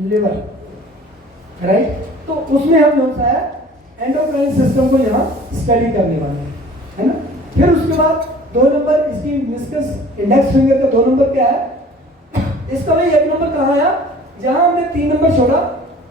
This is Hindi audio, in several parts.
Liver, right. तो उसमें हम कौन सा है एंडोक्राइन सिस्टम को यहाँ स्टडी करने वाले हैं, है ना। फिर उसके बाद 2 नंबर इसकी मिस्कस इंडेक्स फिंगर का 2 नंबर क्या है, इसका भाई 1 नंबर कहाँ आया, जहां हमने 3 नंबर छोड़ा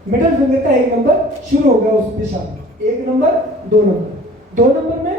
मिडिल फिंगर का 1 नंबर शुरू हो गया उस दिशा में, 1 नंबर 2 नंबर। 2 नंबर में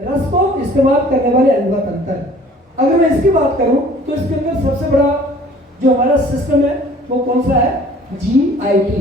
रस को इस्तेमाल करने वाले अंग तंत्र। अगर मैं इसकी बात करूं तो इसके अंदर सबसे बड़ा जो हमारा सिस्टम है वो कौन सा है, GIT,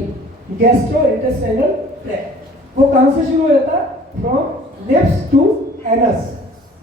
गैस्ट्रो इंटेस्टाइनल ट्रैक्ट। वो कहां से शुरू हो जाता है, फ्रॉम लिप्स टू एनस,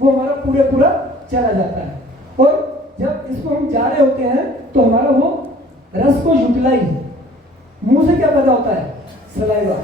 वो हमारा पूरा चला जाता है। और जब इसको हम जा रहे होते हैं तो हमारा वो रस को यूटिलाइज, मुंह से क्या पैदा होता है, सलाइवा,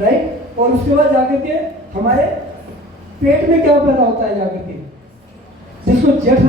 राइट। और उसके बाद जाकर के हमारे पेट में क्या पैदा होता है जाकर के, जिसको जठ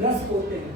रस बोलते हैं।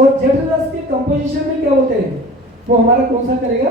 और जठ रस के कंपोजिशन में क्या होते हैं, वो हमारा कौन सा करेगा,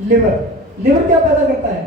लिवर क्या पैदा करता है,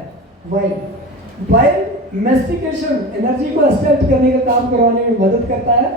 वाइल मेस्टिकेशन, एनर्जी को एक्सट्रैक्ट करने का काम करवाने में मदद करता है।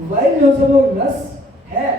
वाइल जो है वो रस है,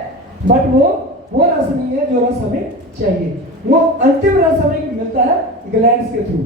बट वो रस नहीं है जो रस हमें चाहिए। वो अंतिम रस हमें मिलता है ग्लैंड्स के थ्रू,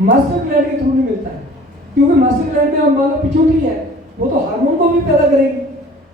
मास्टर ग्लैंड के थ्रू नहीं मिलता है, क्योंकि मास्टर ग्लैंड में हम मान लो पिट्यूटरी है, वो तो हार्मोन को भी पैदा करेगी।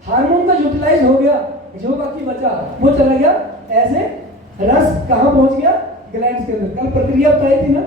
हार्मोन का यूटिलाइज हो गया, जो बाकी बचा वो चला गया, ऐसे रस कहाँ पहुंच गया, ग्लैंड्स के अंदर। कल प्रक्रिया बताई थी ना,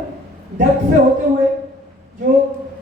डेप्थ से होते हुए जो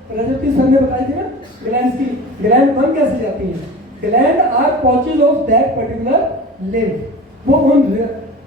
प्रजापति सर ने बताई थी ना, ग्लैंड्स की, ग्लैंड बन कैसे जाती है, gland are pouches of that particular lymph. वो उन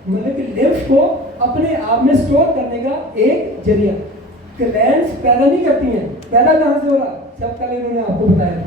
मतलब कि लिम्फ को अपने आप में स्टोर करने का एक जरिया। ग्लैंड्स पैदा नहीं करती हैं, पैदा कहाँ से हो रहा, सब कल इन्होंने आपको बताया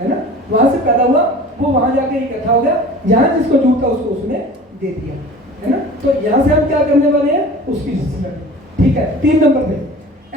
है ना, वहां से पैदा हुआ, वो वहां जाके इकट्ठा हो गया, जहां जिसको जरूरत था उसको उसने दे दिया, है ना। तो यहाँ से हम क्या करने वाले हैं, उसकी सिस्टम, ठीक है। 3 नंबर पे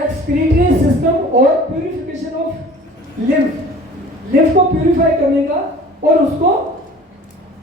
एक्सक्रीटरी सिस्टम और प्यूरिफिकेशन ऑफ लिम्फ को प्यूरिफाई करने का और उसको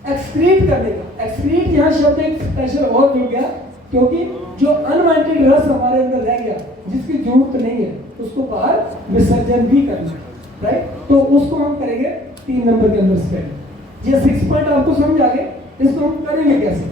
एक्सक्रीट करने का। एक्सक्रीट यहाँ शब्द एक स्पेशल और जुड़ गया, क्योंकि जो अनवांटेड रस हमारे अंदर रह गया, जिसकी जरूरत नहीं है, उसको बाहर विसर्जन भी करना है, राइट। तो उसको हम करेंगे 3 नंबर के अंदर स्टडी। ये 6 पॉइंट आपको समझ आ गए, इसको हम करेंगे कैसे।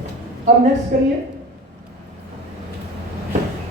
अब नेक्स्ट करिए,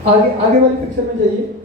आगे वाली पिक्चर में जाइए।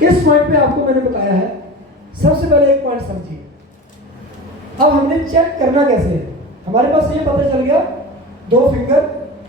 इस पॉइंट पे आपको मैंने बताया है, सबसे पहले एक पॉइंट समझिए। अब हमने चेक करना कैसे है, हमारे पास ये पता चल गया 2 फिंगर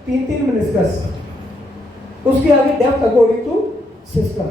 3 मिनिस्कस, उसके आगे depth according to system,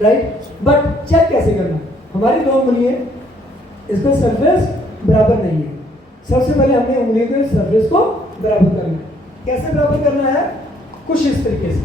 right. But check कैसे करना, हमारी 2 उंगलियां, इसका सरफेस बराबर नहीं है। सबसे पहले हमने उंगलियों के सरफेस को बराबर करना है। कैसे बराबर करना है, कुछ इस तरीके से।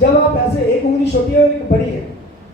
जब आप ऐसे एक उंगली छोटी है और एक बड़ी है,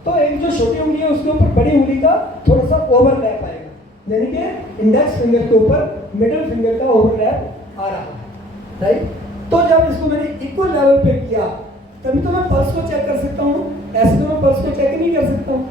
तो एक जो छोटी उंगली है उसके ऊपर बड़ी उंगली का थोड़ा सा ओवरलैप आएगा, यानी कि इंडेक्स फिंगर के ऊपर मिडिल फिंगर का ओवरलैप आ रहा है, राइट। तो जब इसको मैंने इक्वल लेवल पे किया, तभी तो मैं पल्स को चेक कर सकता हूँ, ऐसे तो मैं पल्स को चेक नहीं कर सकता हूँ।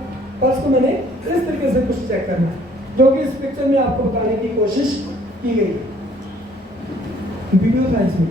पल्स को मैंने इस तरीके से कुछ चेक करना है, जो कि इस पिक्चर में आपको बताने की कोशिश की गई है, वीडियो साइंस में।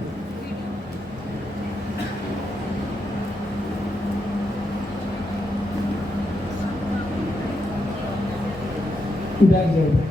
बैक जाइए,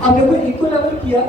अब देखो इक्वल लेवल किया,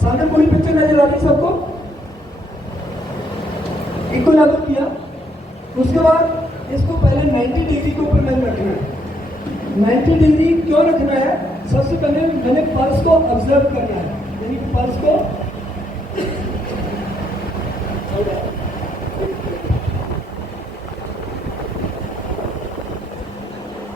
सामने पूरी पिक्चर नजर आ रही है सबको, इक्वल लेवल किया। उसके बाद इसको पहले 90 डिग्री के ऊपर मैंने रखना है। 90 डिग्री क्यों रखना है, सबसे पहले मैंने पल्स को ऑब्जर्व करना है, यानी पल्स को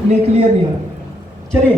नहीं क्लियर नहीं आ। चलिए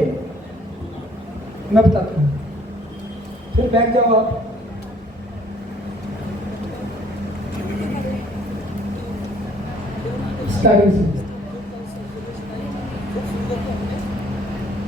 मैं बताता हूँ, फिर बैठ जाओ आप। स्टार्टिंग से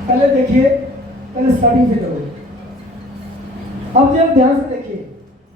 पहले देखिए, पहले स्टार्टिंग से करो। अब जब ध्यान से देखिए,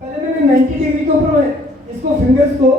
पहले मैंने 90 डिग्री के ऊपर इसको फिंगर्स को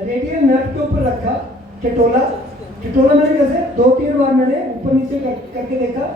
रेडियल नर्व के ऊपर रखा, टिटोला मैंने कैसे 2-3 बार मैंने ऊपर नीचे करके देखा।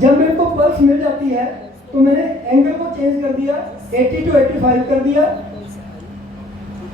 जब मेरे को पल्स मिल जाती है तो मैंने एंगल को चेंज कर दिया, 80 to 85 कर दिया,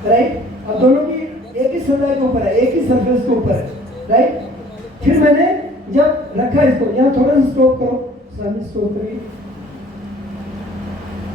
राइट। अब दोनों की एक ही सतह के ऊपर है, एक ही सरफेस के ऊपर है, राइट। फिर मैंने जब रखा इसको, यहाँ थोड़ा सा स्टॉप करो, सामने स्टॉप करिए।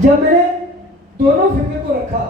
जब मैंने दोनों फिंगर को रखा,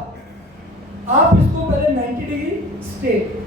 आप इसको पहले 90 डिग्री स्ट्रेट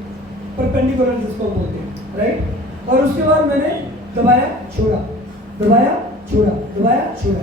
परपेंडिकुलर जिसको बोलते हैं, राइट। और उसके बाद मैंने दबाया छोड़ा, दबाया छोड़ा, दबाया छोड़ा।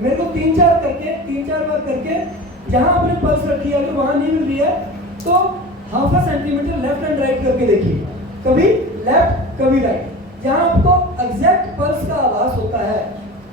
मेरे को 3-4 बार करके जहां आपने पल्स रखी है तो वहां नहीं मिल रही है, तो ½ सेंटीमीटर लेफ्ट एंड राइट करके देखिए, कभी लेफ्ट कभी राइट। जहां आपको एग्जैक्ट पल्स का आभास होता है,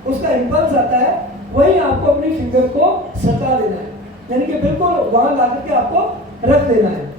उसका इंपल्स आता है, वहीं आपको अपनी फिंगर को सटा देना है, यानी कि बिल्कुल वहां ला करके आपको रख देना है।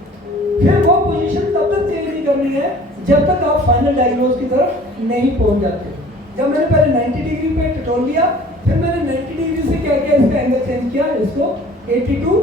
फिर वो पोजीशन तब तक चेंज नहीं करनी है जब तक आप फाइनल डायग्नोज की तरफ नहीं पहुंच जाते। जब मैंने पहले 90 डिग्री पे टटोल लिया, फिर मैंने 90 डिग्री से क्या किया, इसका एंगल चेंज किया, इसको 82।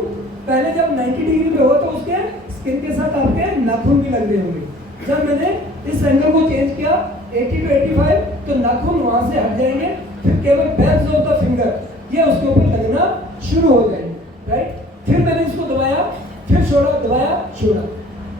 पहले जब 90 डिग्री पे हो तो उसके स्किन के साथ आपके नाखून भी लग रहे होंगे। जब मैंने इस एंगल को चेंज किया 80 to 85, तो नाखून वहां से हट जाएंगे, फिर केवल बैक्स ऑफ द फिंगर ये उसके ऊपर लगना शुरू हो जाएंगे, राइट। फिर मैंने इसको दबाया, फिर छोड़ा, दबाया छोड़ा।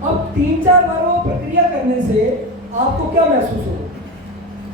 अब 3-4 बार वो प्रक्रिया करने से आपको क्या महसूस होगा,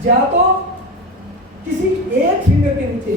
या तो किसी एक फिंगर के नीचे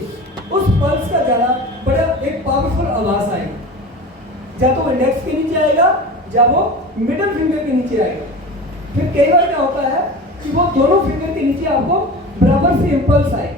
उस पल्स का ज्यादा बड़ा एक पावरफुल आवाज आएगा, या तो इंडेक्स के नीचे आएगा या वो मिडिल फिंगर के नीचे आएगा। फिर कई बार क्या होता है कि वो दोनों फिंगर के नीचे आपको बराबर से इंपल्स आए।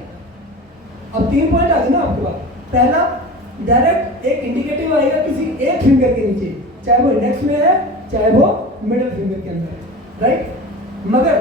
अब 3 पॉइंट आ गए ना आपके पास। पहला, डायरेक्ट एक इंडिकेटिव आएगा किसी एक फिंगर के नीचे, चाहे वो इंडेक्स में है चाहे वो मिडिल फिंगर के अंदर है, राइट। मगर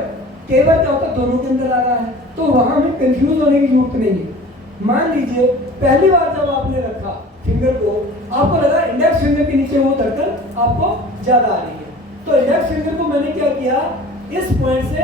कई बार क्या होता है दोनों के अंदर आ रहा है, तो वहां हमें कंफ्यूज होने की जरूरत नहीं है। मान लीजिए पहली बार जब आपने रखा फिंगर को, आपको लगा इंडेक्स फिंगर के नीचे वो धड़कन आपको ज्यादा आ रही है, तो इंडेक्स फिंगर को मैंने क्या किया, इस पॉइंट से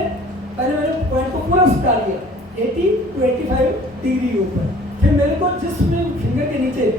पहले मैंने पॉइंट को पूरा सटा लिया 80 to 85 डिग्री के ऊपर। फिर मेरे को जिस फिंगर के नीचे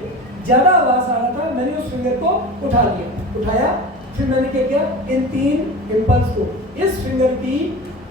ज्यादा आवाज आ रहा था, मैंने उस फिंगर को उठा लिया, उठाया। फिर मैंने क्या किया, इन 3 इंपल्स को, इस फिंगर की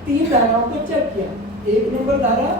3 धाराओं को चेक किया, 1 नंबर धारा,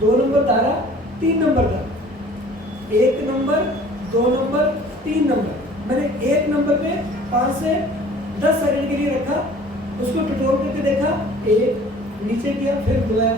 2 नंबर धारा, 3 नंबर धारा, 1 नंबर, 2 नंबर, 3 नंबर। मैंने 1 नंबर पे 5 से 10 सेकंड के लिए रखा, उसको टटोल करके देखा, 1 नीचे किया, फिर दबाया।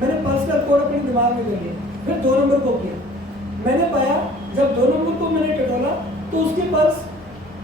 मैंने पल्स का कोड अपने दिमाग में कर लिया। फिर 2 नंबर को किया, मैंने पाया जब 2 नंबर को मैंने टटोला तो उसकी पल्स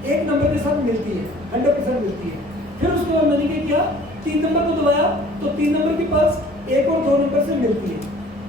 1 नंबर के साथ मिलती है, 100% मिलती है। फिर उसके बाद मैंने क्या किया, 3 नंबर को दबाया तो 3 नंबर की पल्स 1 और 2 नंबर से मिलती है।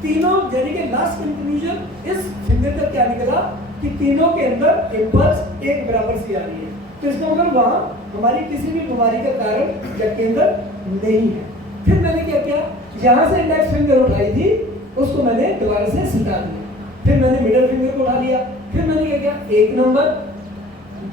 तीनों, यानी कि लास्ट कंक्लूजन इस फिंगर का क्या निकला कि तीनों के अंदर इंपल्स एक बराबर सी आ रही है। तो इसका मतलब वहां हमारी किसी भी बीमारी का कारण या केंद्र नहीं है। फिर मैंने क्या किया, जहां से इंडेक्स फिंगर उठाई थी उसको मैंने दोबारा से सिटा दिया। फिर मैंने मिडिल फिंगर को उठा लिया। फिर मैंने क्या किया, 1 नंबर,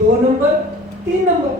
2 नंबर, 3 नंबर।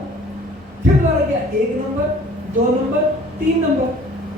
फिर दोबारा किया, 1 नंबर, 2 नंबर, 3 नंबर।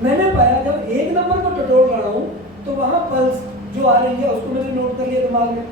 मैंने पाया जब 1 नंबर को टटोल रहा हूं तो वहां पल्स जो आ रही है उसको मैंने नोट कर लिया दिमाग में।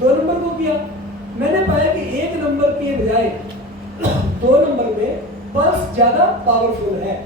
2 नंबर को किया, मैंने पाया कि 1 नंबर के बजाय 2 नंबर में पल्स ज्यादा पावरफुल है।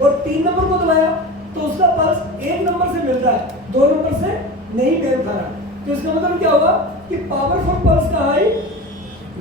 और 3 नंबर को दबाया तो उसका पल्स 1 नंबर से मिल रहा है, 2 नंबर से नहीं मेल खा रहा। तो इसका मतलब क्या हुआ कि पावरफुल पल्स कहाँ आई,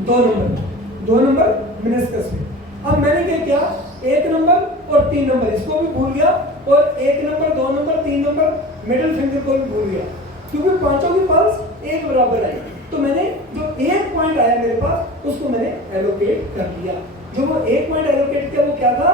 2 नंबर मेनिस्कस में। अब मैंने क्या किया, 1 नंबर और 3 नंबर इसको भी भूल गया, और 1 number, 2 number, 3 number middle finger को भी भूल गया, क्योंकि पांचों की पल्स एक बराबर आई। तो मैंने जो 1 पॉइंट आया मेरे पास उसको मैंने एलोकेट कर दिया। जो वो 1 पॉइंट एलोकेट किया वो क्या था,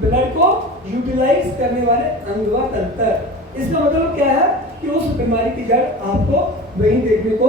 ब्लड को यूटिलाइज करने वाले अंगवा तंत्र। इसका मतलब क्या है कि उस बीमारी की जड़ आपको वहीं देखने को,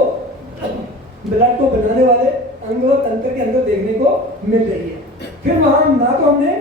ब्लड को बनाने वाले अंगवा तंत्र के अंदर देखने को मिल रही है। फिर वहां ना तो हमने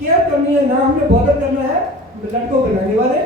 केयर करनी है, ना हमने बॉदर करना है ब्लड को बनाने वाले,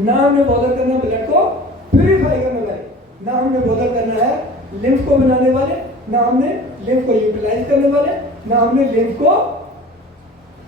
ना हमने बॉदर करना है ब्लड को प्यूरिफाई करने वाले, ना हमने बॉदर करना है लिम्फ को बनाने वाले, ना हमने लिम्फ को यूटिलाइज करने वाले, ना हमने लिम्फ को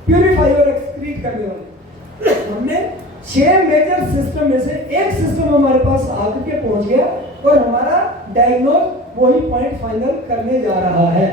प्यूरिफाई और एक्सक्रीट करने वाले। हमने 6 मेजर सिस्टम में से एक सिस्टम हमारे पास आकर के पहुंच गया और हमारा डायग्नोज वही पॉइंट फाइनल करने जा रहा है।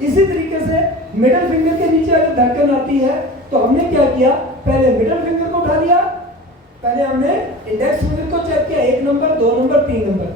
इसी तरीके से मिडिल फिंगर के नीचे अगर धड़कन आती है तो हमने क्या किया, पहले मिडिल फिंगर को उठा लिया, पहले हमने इंडेक्स फिंगर को चेक किया, 1 नंबर, 2 नंबर, 3 नंबर,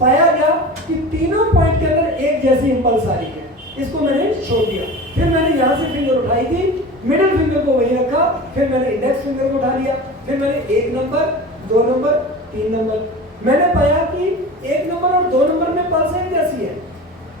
पाया गया कि तीनों पॉइंट के अंदर एक जैसी इंपल्स आ रही है, इसको मैंने छोड़ दिया। फिर मैंने यहाँ से फिंगर उठाई थी, मिडिल फिंगर को वहीं रखा, फिर मैंने इंडेक्स फिंगर को उठा लिया, फिर मैंने 1 नंबर, 2 नंबर, 3 नंबर, मैंने पाया कि 1 नंबर और 2 नंबर में पल्स एक जैसी है,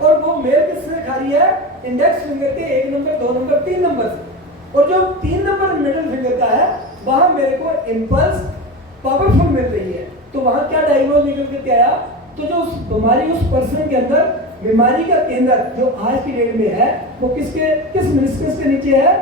और वो मेल किससे खा रही है, इंडेक्स फिंगर के 1 नंबर, 2 नंबर, 3 नंबर से। और जो 3 नंबर मिडिल फिंगर का है, वहां मेरे को इंपल्स पावरफुल मिल रही है। तो वहां क्या डायग्नोज निकल के आया, तो जो उस बीमारी, उस पर्सन के अंदर बीमारी का केंद्र जो आज की डेट में है, वो किस मेनिस्कस के नीचे है,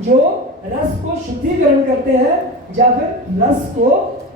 जो रस को शुद्धिकरण करते हैं या फिर रस को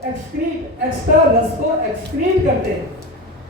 एक्स्ट्रा रस को एक्सक्रीट करते हैं।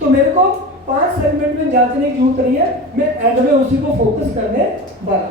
तो मेरे को 5 सेगमेंट में जांचने की जरूरत नहीं है, मैं एंड में उसी को फोकस करने वाला।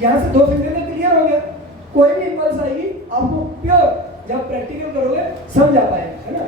यहाँ से 2 फिंगर में क्लियर हो गया, कोई भी इंपल्स आएगी आपको प्योर जब प्रैक्टिकल करोगे समझ आ पाएगा, है ना।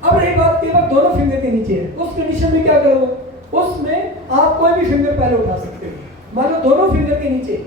अब रही बात केवल दोनों फिंगर के नीचे है, उस कंडीशन में क्या करोगे, उसमें आप कोई भी फिंगर पहले उठा सकते हो। मान लो दोनों फिंगर के नीचे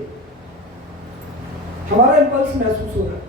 हमारा इंपल्स महसूस हो रहा है,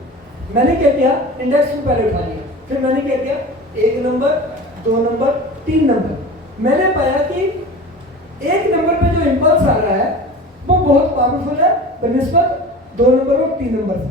मैंने क्या किया, इंडेक्स को पहले उठा लिया, फिर मैंने क्या किया, 1 नंबर, 2 नंबर, 3 नंबर, मैंने पाया कि 1 नंबर पे जो इंपल्स आ रहा है वो बहुत पावरफुल है बनिस्बत 2 नंबर और 3 नंबर से,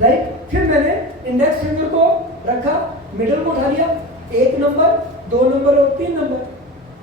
राइट। फिर मैंने इंडेक्स फिंगर को रखा, मिडल को उठा लिया, 1 नंबर, 2 नंबर और 3 नंबर,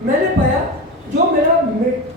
मैंने पाया जो मेरा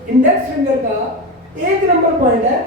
इंडेक्स फिंगर का 1 नंबर पॉइंट है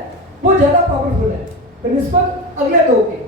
वो ज्यादा पावरफुल है बनिस्बत अगले 2 के।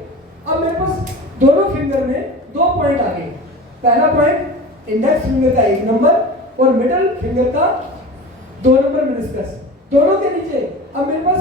अब मेरे पास दोनों फिंगर में 2 पॉइंट आ गए, पहला पॉइंट इंडेक्स फिंगर का 1 नंबर और मिडल फिंगर का 2 नंबर मेनिस्कस, दोनों के नीचे अब मेरे पास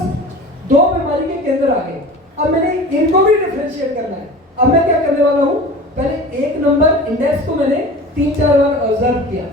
2 बीमारी के केंद्र आ गए। अब मैंने इनको भी डिफरेंशिएट करना है। अब मैं क्या करने वाला हूँ, पहले 1 नंबर इंडेक्स को मैंने 3-4 बार ऑब्जर्व किया,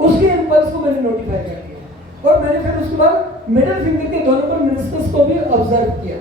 उसके इंपल्स को मैंने नोटिफाई कर दिया, और मैंने फिर उसके बाद मिडिल फिंगर के 2 नंबर मेनिस्कस को भी ऑब्जर्व किया,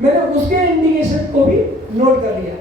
मैंने उसके इंडिकेशन को भी नोट कर लिया।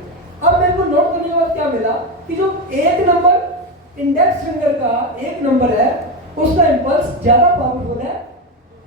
अब मेरे को नोट करने के बाद क्या मिला कि जो 1 नंबर इंडेक्स फिंगर का 1 नंबर है उसका इंपल्स ज्यादा पावरफुल है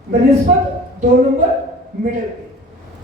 बनिस्बत 2 नंबर मिडिल के।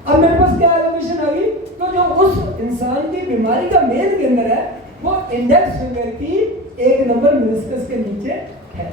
अब मेरे पास क्या एलोकेशन आ गई, तो जो उस इंसान की बीमारी का मेन केंद्र है वो इंडेक्स फिंगर की 1 नंबर मेनिस्कस के नीचे है।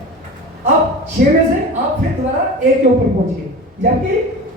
अब 6 में से आप फिर दोबारा 1 के ऊपर पहुंचिए, जबकि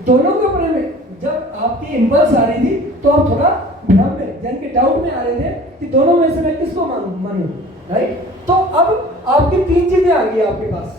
दोनों के ऊपर में जब आपकी इंपल्स आ रही थी तो आप थोड़ा भ्रम में यानी कि डाउट में आ रहे थे कि दोनों में से मैं किसको मानूं, राइट। तो अब आपकी 3 चीजें आ गई आपके पास,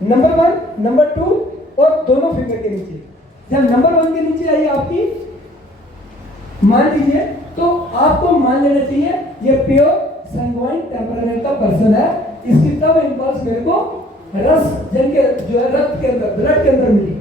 नंबर 1, नंबर 2 और दोनों फिंगर के नीचे। जब नंबर 1 के नीचे आई आपकी, मान लीजिए, तो आपको मान लेना चाहिए ये प्योर संगुइन टेम्परामेंट का पर्सन है, इसकी तब इंपल्स मेरे को रस जन के जो है रक्त के अंदर, ब्लड के अंदर मिली,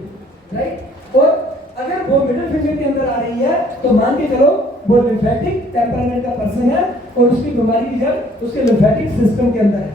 राइट। और अगर वो मिडिल फिंगर के अंदर आ रही है तो मान के चलो वो लिम्फेटिक टेम्परामेंट का पर्सन है और उसकी बीमारी की जड़ उसके लिम्फेटिक सिस्टम के अंदर है।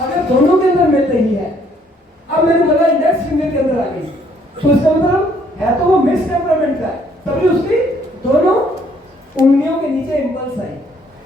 अगर दोनों के अंदर मिल रही है, अब मैंने बोला इंडेक्स फिंगर के अंदर आ गई, तो इसका मतलब है तो वो मिक्स टेम्परामेंट का है, तभी उसकी दोनों उंगलियों के नीचे इंपल्स आई,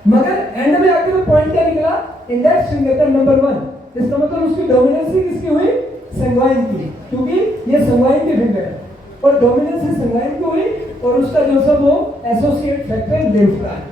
मगर एंड में आके तो पॉइंट क्या निकला, इंडेक्स फिंगर का नंबर 1। इसका मतलब उसकी डोमिनेंसी किसकी हुई, संगवाइन की, क्योंकि ये संगवाइन की फिंगर है और डोमिनेंसी संगवाइन की हुई और उसका जो सब वो एसोसिएट फैक्टर लिम्फ का है।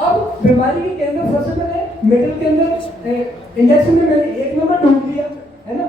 अब बीमारी के केंद्र सबसे पहले मिडिल के अंदर इंडेक्स में मैंने 1 नंबर ढूंढ लिया, है ना।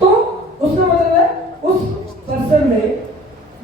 तो उसका मतलब है उस पर्सन में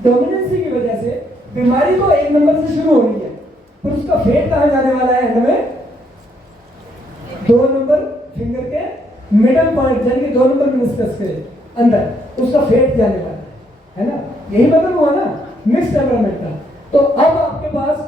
डोमिनेंसी की वजह से बीमारी तो 1 नंबर से शुरू हो रही है, पर उसका फेट कहाँ जाने वाला है, एंड में 2 नंबर फिंगर के मिडल पॉइंट यानी कि 2 नंबर मेनिस्कस के अंदर उसका फेट जाने वाला है ना। यही मतलब हुआ ना मिक्स टेम्परामेंट का। तो अब आपके पास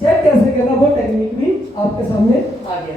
चेक कैसे करना वो टेक्निक भी आपके सामने आ गया,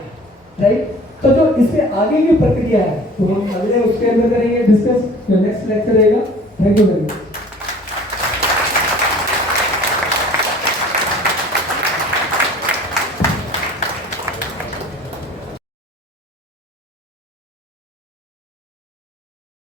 राइट। तो जो इससे आगे की प्रक्रिया है तो हम अगले उसके अंदर करेंगे डिस्कस, जो नेक्स्ट लेक्चर रहेगा। Thank you very much.